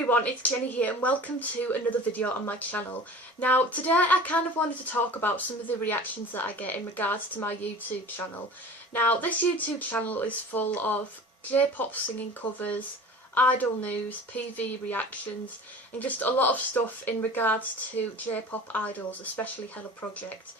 everyone, it's Jenny here and welcome to another video on my channel. Now today I kind of wanted to talk about some of the reactions that I get in regards to my YouTube channel. Now this YouTube channel is full of J-pop singing covers, idol news, PV reactions and just a lot of stuff in regards to J-pop idols, especially Hello Project,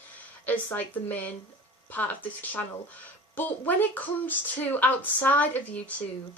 as like the main part of this channel. But when it comes to outside of YouTube,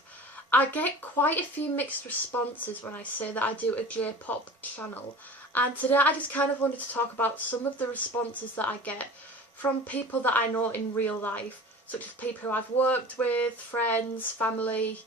I get quite a few mixed responses when I say that I do a J-pop channel, and today I just kind of wanted to talk about some of the responses that I get from people that I know in real life, such as people who I've worked with, friends, family,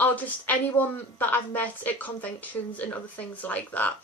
or just anyone that I've met at conventions and other things like that.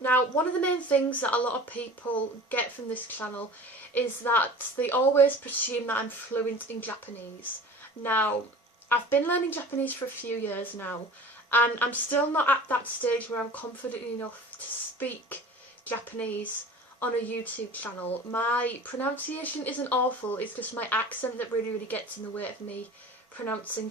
Now, one of the main things that a lot of people get from this channel is that they always presume that I'm fluent in Japanese. Now, I've been learning Japanese for a few years now, and I'm still not at that stage where I'm confident enough to speak Japanese on a YouTube channel. My pronunciation isn't awful, it's just my accent that really gets in the way of me pronouncing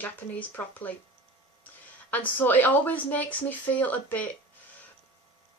Japanese properly. And so it always makes me feel a bit,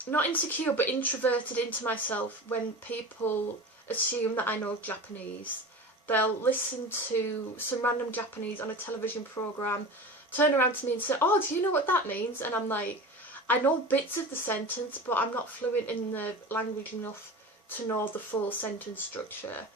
not insecure, but introverted into myself when people assume that I know Japanese. They'll listen to some random Japanese on a television programme, turn around to me and say, "Oh, do you know what that means?" And I'm like, I know bits of the sentence, but I'm not fluent in the language enough to know the full sentence structure.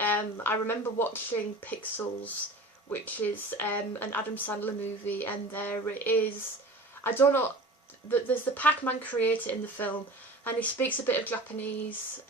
I remember watching Pixels, which is an Adam Sandler movie, and there it is, I don't know, there's the Pac-Man creator in the film, and he speaks a bit of Japanese,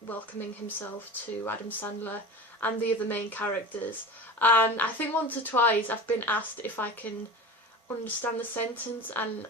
welcoming himself to Adam Sandler and the other main characters. And I think once or twice I've been asked if I can understand the sentence, and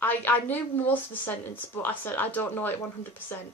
I knew most of the sentence, but I said I don't know it 100%.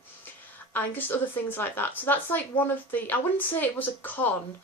And just other things like that. So that's like one of the, I wouldn't say it was a con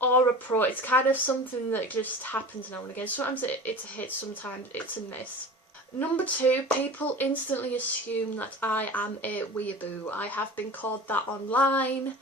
or a pro, it's kind of something that just happens now and again. Sometimes it's a hit, sometimes it's a miss. Number two, people instantly assume that I am a weeaboo. I have been called that online.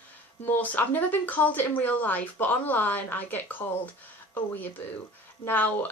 I've never been called it in real life, but online I get called a weeaboo. Now,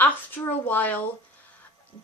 after a while,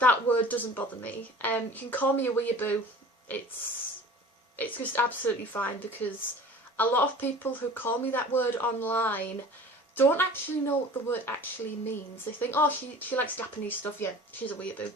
that word doesn't bother me. You can call me a weeaboo. It's just absolutely fine, because a lot of people who call me that word online don't actually know what the word actually means. They think, oh, she likes Japanese stuff, yeah, she's a weeaboo.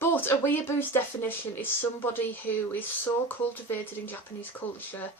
But a weeaboo's definition is somebody who is so cultivated in Japanese culture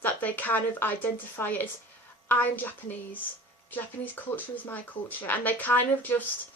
that they kind of identify it as, I'm Japanese, Japanese culture is my culture, and they kind of just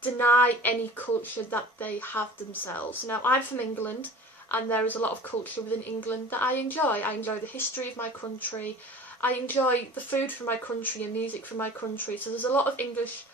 deny any culture that they have themselves. Now, I'm from England, and there is a lot of culture within England that I enjoy. I enjoy the history of my country, I enjoy the food from my country and music from my country, so there's a lot of English,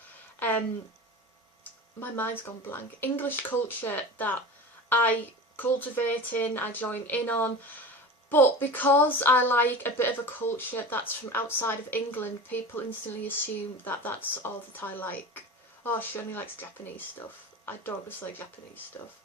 my mind's gone blank, English culture that I cultivate in, I join in on. But because I like a bit of a culture that's from outside of England, people instantly assume that that's all that I like. Oh, she only likes Japanese stuff. I don't just like Japanese stuff.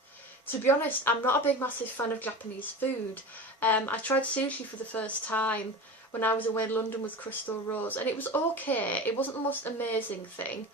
To be honest, I'm not a big massive fan of Japanese food. I tried sushi for the first time when I was away in London with Crystal Rose, and it was okay. It wasn't the most amazing thing,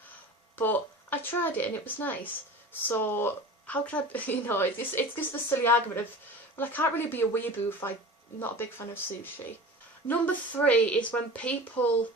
but I tried it and it was nice. So how can I, you know, it's just the silly argument of, well, I can't really be a weeaboo if I'm not a big fan of sushi. Number three is when people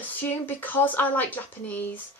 assume because I like Japanese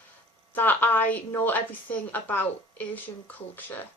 that I know everything about Asian culture,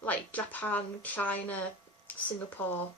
like Japan, China, Singapore,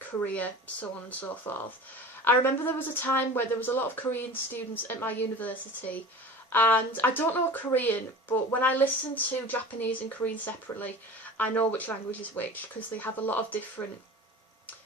Korea, so on and so forth. I remember there was a time where there was a lot of Korean students at my university, and I don't know Korean, but when I listen to Japanese and Korean separately, I know which language is which, because they have a lot of different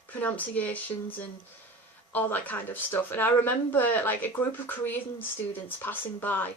pronunciations and all that kind of stuff. And I remember like a group of Korean students passing by,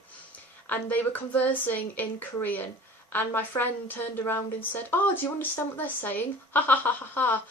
and they were conversing in Korean, and my friend turned around and said, "Oh, do you understand what they're saying? Ha ha ha ha ha."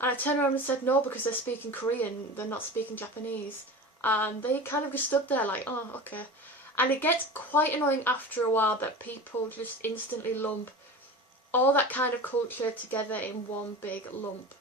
And I turned around and said, "No, because they're speaking Korean, they're not speaking Japanese." And they kind of just stood there like, "Oh, okay." And it gets quite annoying after a while that people just instantly lump all that kind of culture together in one big lump.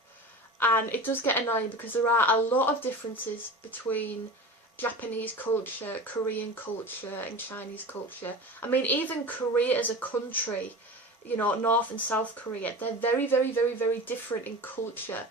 And it does get annoying because there are a lot of differences between Japanese culture, Korean culture and Chinese culture. I mean, even Korea as a country, you know, North and South Korea, they're very, very, very, very different in culture.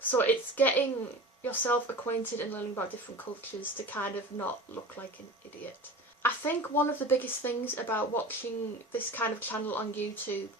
So it's getting yourself acquainted and learning about different cultures to kind of not look like an idiot. I think one of the biggest things about watching this kind of channel on YouTube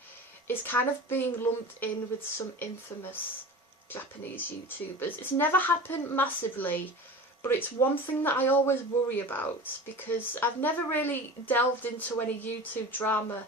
is kind of being lumped in with some infamous Japanese YouTubers. It's never happened massively, but it's one thing that I always worry about because I've never really delved into any YouTube drama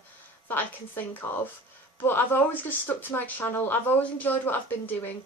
that I can think of, but I've always just stuck to my channel. I've always enjoyed what I've been doing,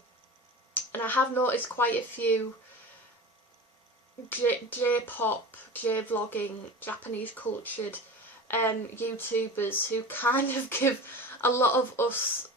and I have noticed quite a few J-pop, J-vlogging, Japanese cultured YouTubers who kind of give a lot of us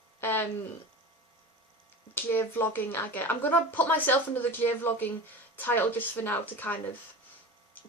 J-vlogging, I'm going to put myself under the J-vlogging title just for now to kind of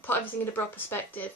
put everything in a broad perspective.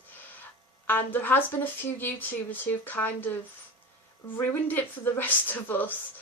And there has been a few YouTubers who've kind of ruined it for the rest of us.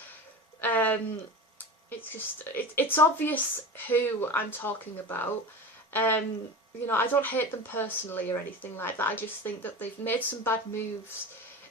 It's obvious who I'm talking about. You know, I don't hate them personally or anything like that. I just think that they've made some bad moves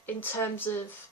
in terms of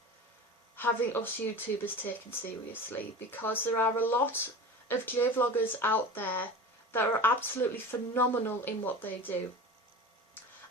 having us YouTubers taken seriously, because there are a lot of J-vloggers out there that are absolutely phenomenal in what they do.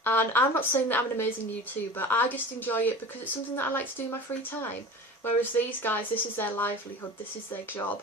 And I'm not saying that I'm an amazing YouTuber, I just enjoy it because it's something that I like to do in my free time. Whereas these guys, this is their livelihood, this is their job.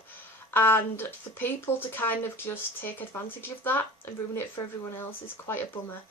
And for people to kind of just take advantage of that and ruin it for everyone else is quite a bummer.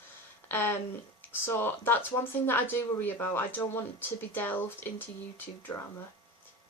So that's one thing that I do worry about. I don't want to be delved into YouTube drama,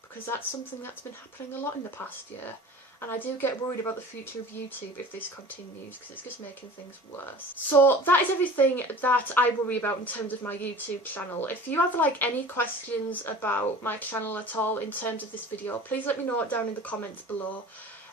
because that's something that's been happening a lot in the past year. And I do get worried about the future of YouTube if this continues, because it's just making things worse. So that is everything that I worry about in terms of my YouTube channel. If you have like any questions about my channel at all in terms of this video, please let me know it down in the comments below.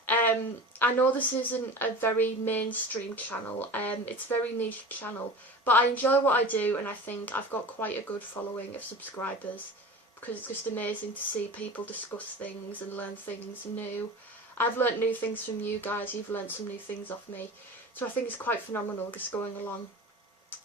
I know this isn't a very mainstream channel, it's a very niche channel, but I enjoy what I do and I think I've got quite a good following of subscribers, because it's just amazing to see people discuss things and learn things new. I've learnt new things from you guys, you've learnt some new things off me, so I think it's quite phenomenal just going along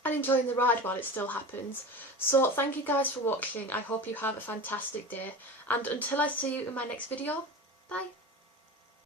and enjoying the ride while it still happens. So thank you guys for watching, I hope you have a fantastic day, and until I see you in my next video, bye!